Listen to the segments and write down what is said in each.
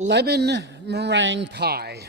Lemon meringue pie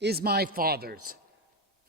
is my father's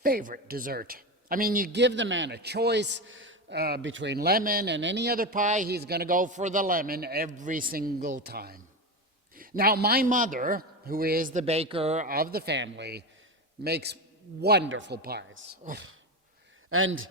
favorite dessert. I mean, you give the man a choice between lemon and any other pie, he's going to go for the lemon every single time. Now, my mother, who is the baker of the family, makes wonderful pies. And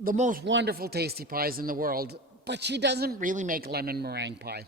the most wonderful tasty pies in the world, but she doesn't really make lemon meringue pie.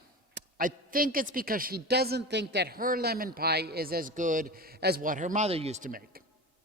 I think it's because she doesn't think that her lemon pie is as good as what her mother used to make.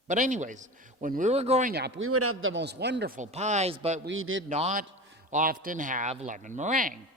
But anyways, when we were growing up, we would have the most wonderful pies, but we did not often have lemon meringue.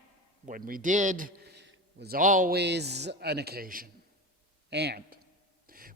When we did, it was always an occasion. And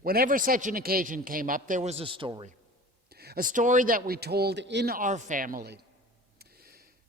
whenever such an occasion came up, there was a story that we told in our family.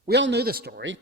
We all knew the story,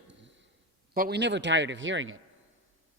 but we never tired of hearing it.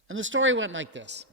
And the story went like this.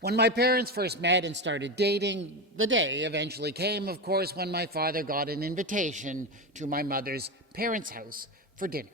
When my parents first met and started dating, the day eventually came, of course, when my father got an invitation to my mother's parents' house for dinner.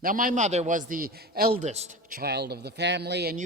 Now, my mother was the eldest child of the family, and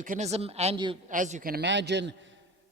as you can imagine,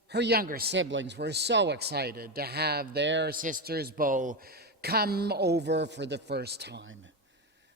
her younger siblings were so excited to have their sister's beau come over for the first time.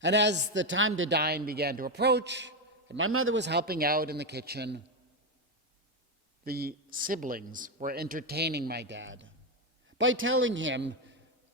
And as the time to dine began to approach, and my mother was helping out in the kitchen, the siblings were entertaining my dad by telling him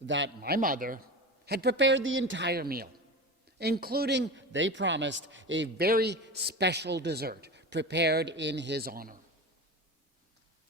that my mother had prepared the entire meal, including, they promised, a very special dessert prepared in his honor.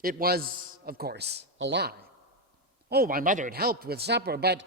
It was, of course, a lie. Oh, my mother had helped with supper, but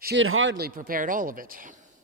she had hardly prepared all of it,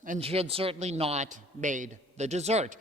and she had certainly not made the dessert.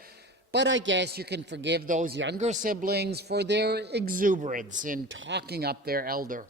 But I guess you can forgive those younger siblings for their exuberance in talking up their elder.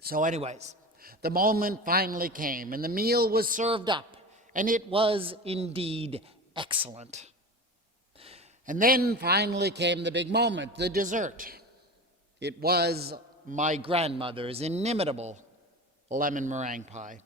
So anyways, the moment finally came, and the meal was served up, and it was indeed excellent. And then finally came the big moment, the dessert. It was my grandmother's inimitable lemon meringue pie.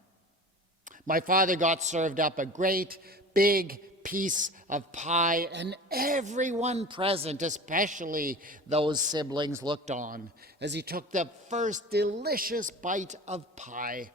My father got served up a great big piece of pie, and everyone present, especially those siblings, looked on as he took the first delicious bite of pie.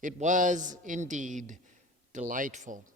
It was indeed delightful.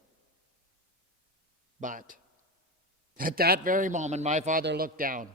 But at that very moment, my father looked down.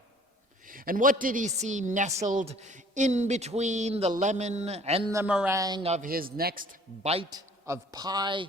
And what did he see nestled in between the lemon and the meringue of his next bite of pie?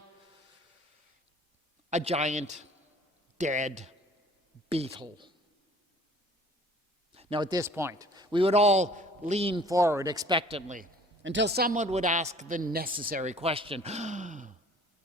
A giant, dead beetle. Now, at this point, we would all lean forward expectantly until someone would ask the necessary question,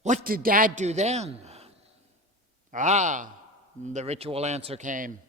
"What did Dad do then?" The ritual answer came.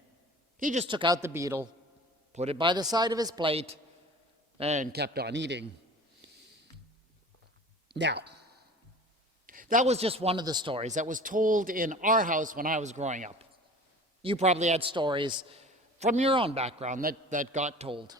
He just took out the beetle, put it by the side of his plate, and kept on eating. Now, that was just one of the stories that was told in our house when I was growing up. You probably had stories from your own background that got told.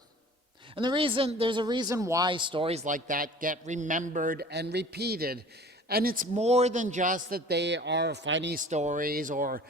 And there's a reason why stories like that get remembered and repeated. And it's more than just that they are funny stories or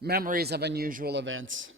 memories of unusual events.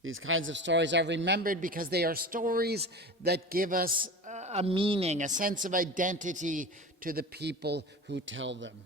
These kinds of stories are remembered because they are stories that give us a meaning, a sense of identity to the people who tell them.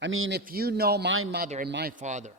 I mean, if you know my mother and my father,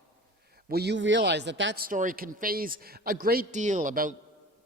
will you realize that that story conveys a great deal about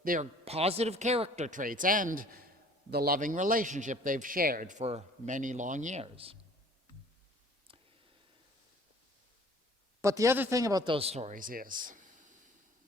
their positive character traits and the loving relationship they've shared for many long years. But the other thing about those stories is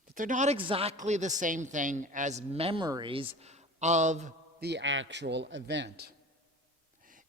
that they're not exactly the same thing as memories of the actual event.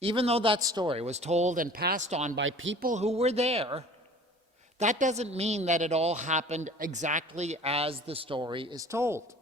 Even though that story was told and passed on by people who were there, that doesn't mean that it all happened exactly as the story is told.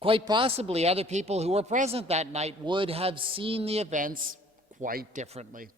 Quite possibly, other people who were present that night would have seen the events quite differently.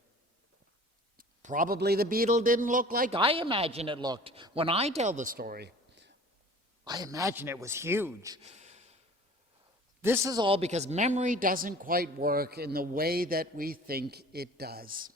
Probably the beetle didn't look like I imagine it looked when I tell the story. I imagine it was huge. This is all because memory doesn't quite work in the way that we think it does.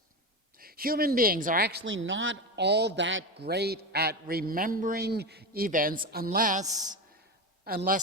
Human beings are actually not all that great at remembering events unless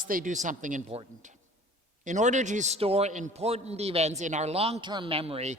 they do something important. In order to store important events in our long-term memory,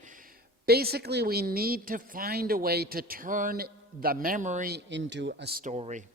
basically we need to find a way to turn the memory into a story.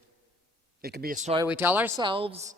It could be a story we tell ourselves,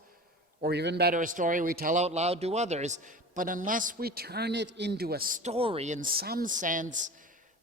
or even better, a story we tell out loud to others. But unless we turn it into a story in some sense,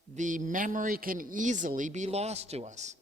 the memory can easily be lost to us.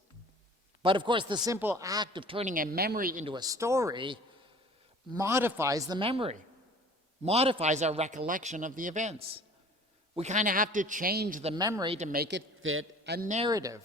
But of course, the simple act of turning a memory into a story modifies the memory, modifies our recollection of the events. We kind of have to change the memory to make it fit a narrative.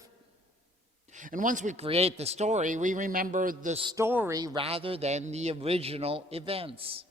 And once we create the story, we remember the story rather than the original events.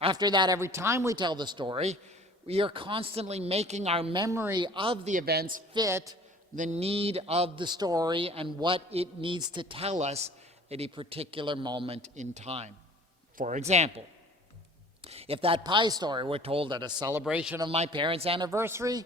After that, every time we tell the story, we are constantly making our memory of the events fit the need of the story and what it needs to tell us at a particular moment in time. For example, if that pie story were told at a celebration of my parents' anniversary,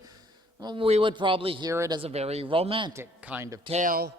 we would probably hear it as a very romantic kind of tale.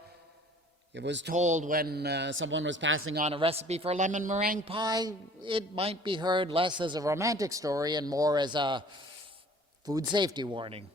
It was told when someone was passing on a recipe for lemon meringue pie. It might be heard less as a romantic story and more as a food safety warning.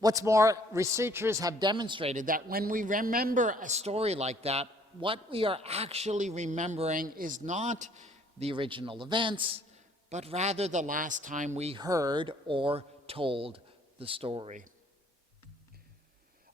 What's more, researchers have demonstrated that when we remember a story like that, what we are actually remembering is not the original events, but rather the last time we heard or told the story.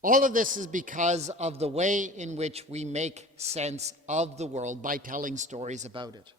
All of this is because of the way in which we make sense of the world by telling stories about it.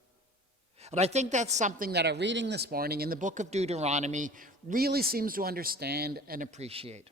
And I think that's something that our reading this morning in the book of Deuteronomy really seems to understand and appreciate.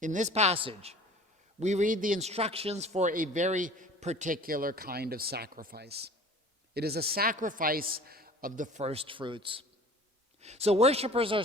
In this passage, we read the instructions for a very particular kind of sacrifice. It is a sacrifice of the first fruits. So worshipers are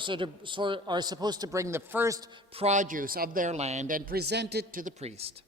supposed to bring the first produce of their land and present it to the priest,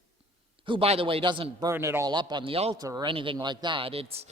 who, by the way, doesn't burn it all up on the altar or anything like that. It's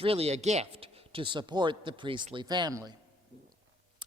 really a gift to support the priestly family.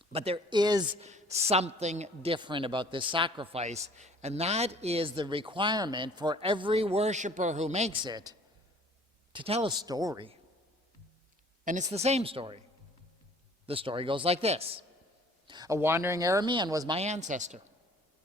But there is something different about this sacrifice, and that is the requirement for every worshiper who makes it to tell a story. And it's the same story. The story goes like this. A wandering Aramean was my ancestor.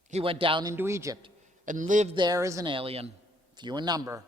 He went down into Egypt and lived there as an alien, few in number.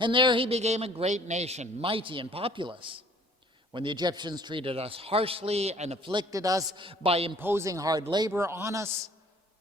And there he became a great nation, mighty and populous. When the Egyptians treated us harshly and afflicted us by imposing hard labor on us,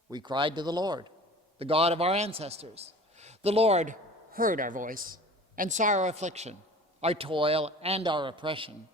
we cried to the Lord, the God of our ancestors. The Lord heard our voice and saw our affliction, our toil, and our oppression.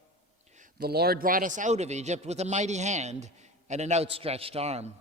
The Lord brought us out of Egypt with a mighty hand and an outstretched arm,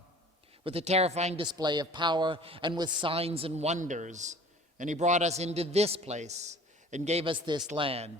with a terrifying display of power and with signs and wonders. And he brought us into this place and gave us this land,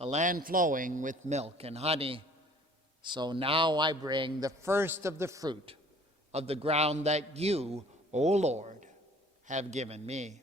a land flowing with milk and honey. So now I bring the first of the fruit of the ground that you, O Lord, have given me.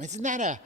Isn't that a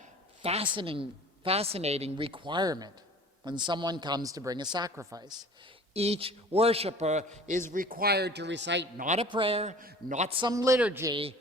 fascinating requirement when someone comes to bring a sacrifice? Each worshiper is required to recite not a prayer, not some liturgy,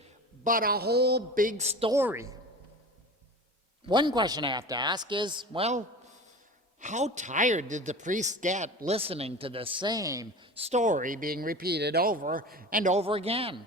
but a whole big story. One question I have to ask is, well, how tired did the priest get listening to the same story being repeated over and over again?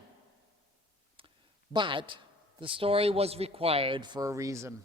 But the story was required for a reason.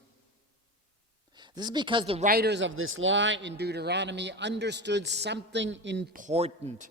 This is because the writers of this law in Deuteronomy understood something important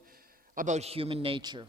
about human nature.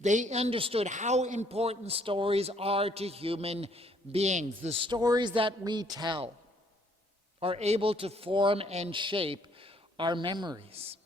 They understood how important stories are to human beings. The stories that we tell are able to form and shape our memories.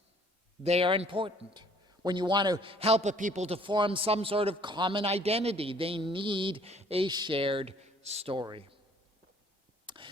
They are important. When you want to help a people to form some sort of common identity, they need a shared story.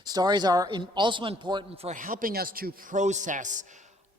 Stories are also important for helping us to process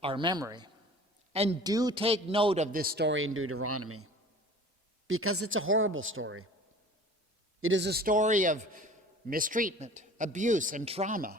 our memory. And do take note of this story in Deuteronomy, because it's a horrible story. It is a story of mistreatment, abuse, and trauma.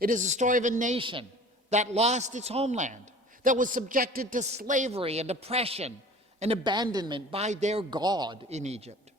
It is a story of a nation that lost its homeland, that was subjected to slavery and oppression, and abandonment by their God in Egypt.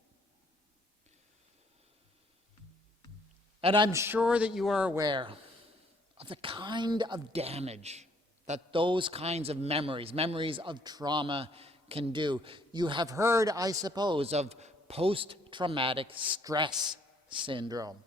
And I'm sure that you are aware of the kind of damage that those kinds of memories of trauma, can do. You have heard, I suppose, of post-traumatic stress syndrome.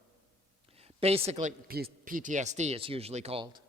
Basically, PTSD is usually called.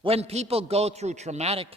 When people go through traumatic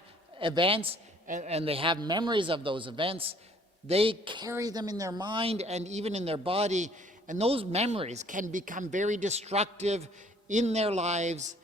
events and they have memories of those events, they carry them in their mind and even in their body, and those memories can become very destructive in their lives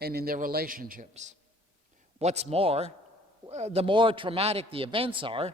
and in their relationships. What's more, the more traumatic the events are,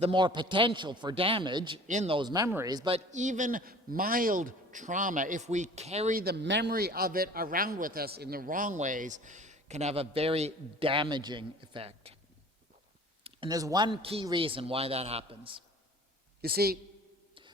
the more potential for damage in those memories. But even mild trauma, if we carry the memory of it around with us in the wrong ways, can have a very damaging effect. And there's one key reason why that happens. You see,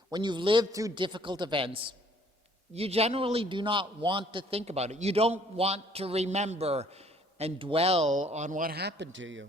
when you've lived through difficult events, you generally do not want to think about it. You don't want to remember and dwell on what happened to you,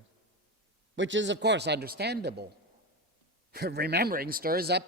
which is, of course, understandable. Remembering stirs up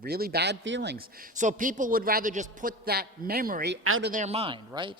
really bad feelings. So people would rather just put that memory out of their mind, right?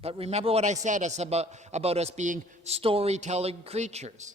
But remember what I said about us being storytelling creatures.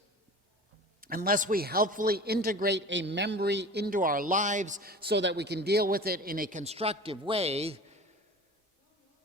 Unless we helpfully integrate a memory into our lives so that we can deal with it in a constructive way,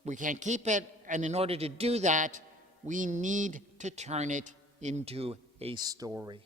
we can't keep it. And in order to do that, we need to turn it into a story.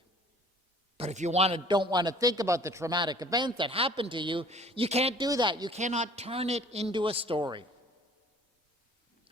But if you don't want to think about the traumatic event that happened to you, you can't do that. You cannot turn it into a story.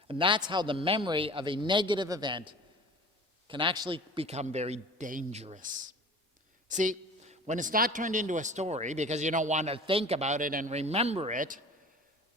And that's how the memory of a negative event can actually become very dangerous. See, when it's not turned into a story because you don't want to think about it and remember it,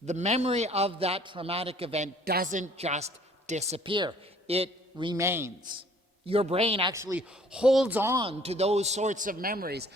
the memory of that traumatic event doesn't just disappear. It remains. Your brain actually holds on to those sorts of memories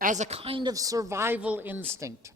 as a kind of survival instinct.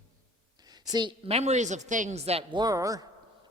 See, memories of things that were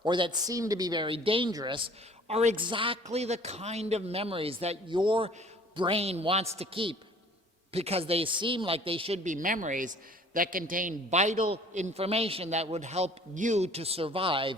or that seem to be very dangerous are exactly the kind of memories that your brain wants to keep because they seem like they should be memories that contain vital information that would help you to survive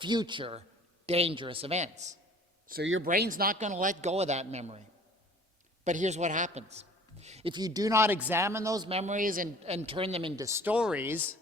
future dangerous events. So your brain's not going to let go of that memory. But here's what happens. If you do not examine those memories and turn them into stories,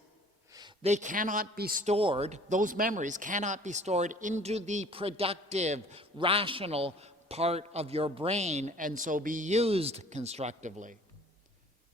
they cannot be stored, those memories cannot be stored into the productive, rational part of your brain and so be used constructively.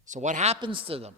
So what happens to them?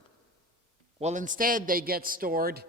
Well, instead they get stored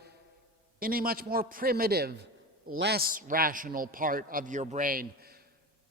in a much more primitive, less rational part of your brain,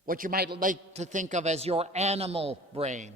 what you might like to think of as your animal brain.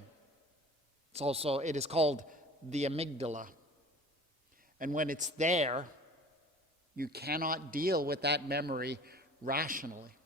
It is called the amygdala. And when it's there, you cannot deal with that memory rationally.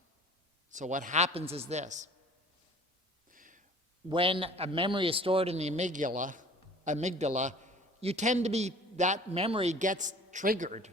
So what happens is this. When a memory is stored in the amygdala, you tend to be, that memory gets triggered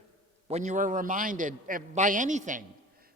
when you are reminded by anything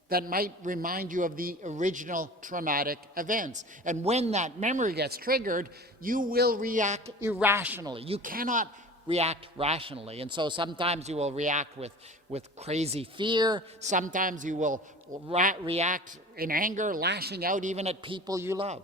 that might remind you of the original traumatic events. And when that memory gets triggered, you will react irrationally. You cannot react rationally. And so sometimes you will react with crazy fear. Sometimes you will react in anger, lashing out even at people you love.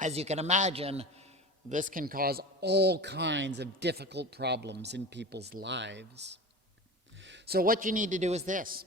As you can imagine, this can cause all kinds of difficult problems in people's lives. So what you need to do is this.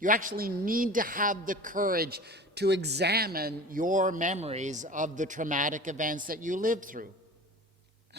You actually need to have the courage to examine your memories of the traumatic events that you lived through.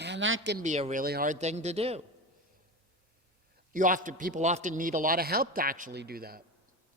And that can be a really hard thing to do. People often need a lot of help to actually do that.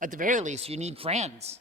At the very least, you need friends.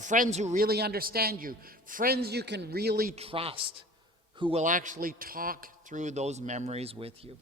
Friends who really understand you. Friends you can really trust, who will actually talk through those memories with you.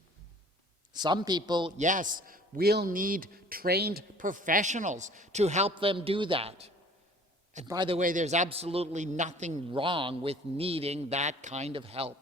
Some people, yes, will need trained professionals to help them do that. And by the way, there's absolutely nothing wrong with needing that kind of help.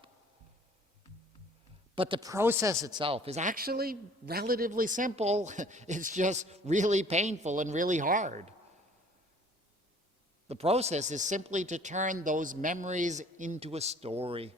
But the process itself is actually relatively simple. It's just really painful and really hard. The process is simply to turn those memories into a story.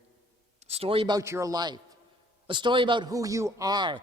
story about your life, a story about who you are.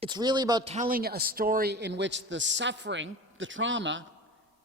It's really about telling a story in which the suffering, the trauma,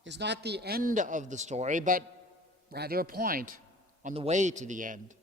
is not the end of the story, but rather a point on the way to the end.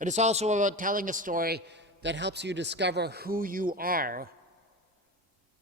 And it's also about telling a story that helps you discover who you are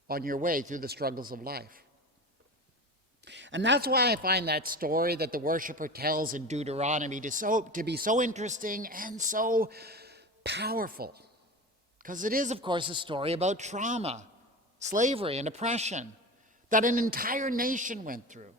on your way through the struggles of life. And that's why I find that story that the worshiper tells in Deuteronomy to be so interesting and so powerful. Because it is, of course, a story about trauma, slavery, and oppression that an entire nation went through.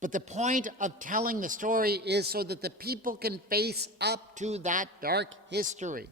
But the point of telling the story is so that the people can face up to that dark history.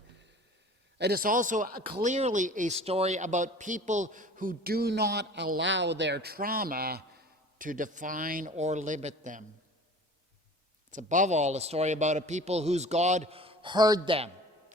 It is also clearly a story about people who do not allow their trauma to define or limit them. It's above all a story about a people whose God heard them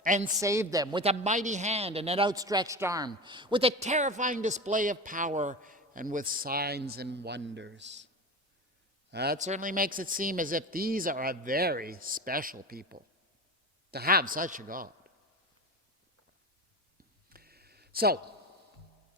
and saved them with a mighty hand and an outstretched arm, with a terrifying display of power and with signs and wonders. That certainly makes it seem as if these are a very special people to have such a God. So,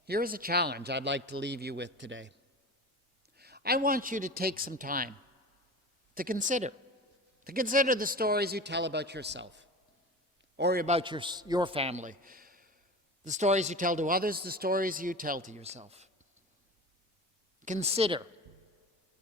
here is a challenge I'd like to leave you with today. I want you to take some time to consider the stories you tell about yourself or about your family, the stories you tell to others, the stories you tell to yourself. Consider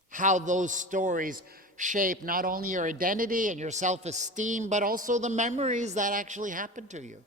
how those stories shape not only your identity and your self-esteem, but also the memories that actually happened to you.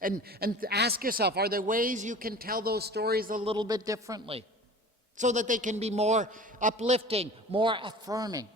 And ask yourself, are there ways you can tell those stories a little bit differently so that they can be more uplifting, more affirming?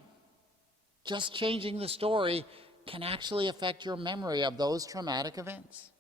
Just changing the story can actually affect your memory of those traumatic events.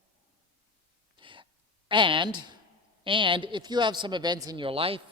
And if you have some events in your life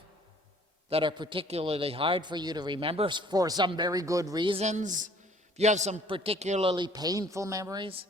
that are particularly hard for you to remember for some very good reasons, if you have some particularly painful memories,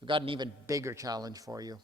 we've got an even bigger challenge for you.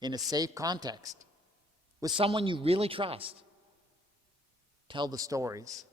In a safe context, with someone you really trust, tell the stories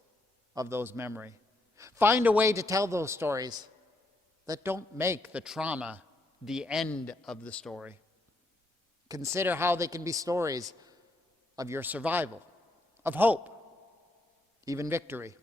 of those memories. Find a way to tell those stories that don't make the trauma the end of the story. Consider how they can be stories of your survival, of hope, even victory.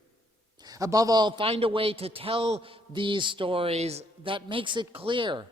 Above all, find a way to tell these stories that makes it clear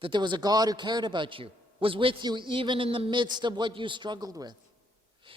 that there was a God who cared about you, was with you even in the midst of what you struggled with.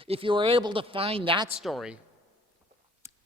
If you are able to find that story,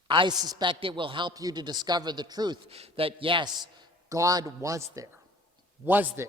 I suspect it will help you to discover the truth that yes, God was there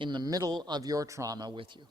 in the middle of your trauma with you.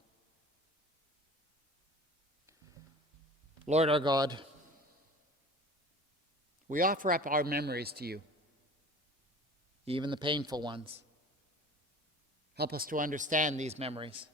Lord our God, we offer up our memories to you, even the painful ones. Help us to understand these memories.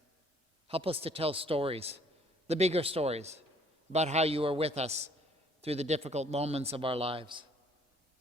Help us to tell stories, the bigger stories, about how you are with us through the difficult moments of our lives,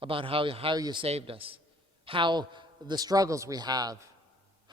about how you saved us, how the struggles we have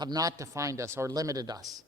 not defined us or limited us,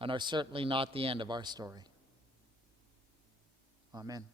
and are certainly not the end of our story. Amen.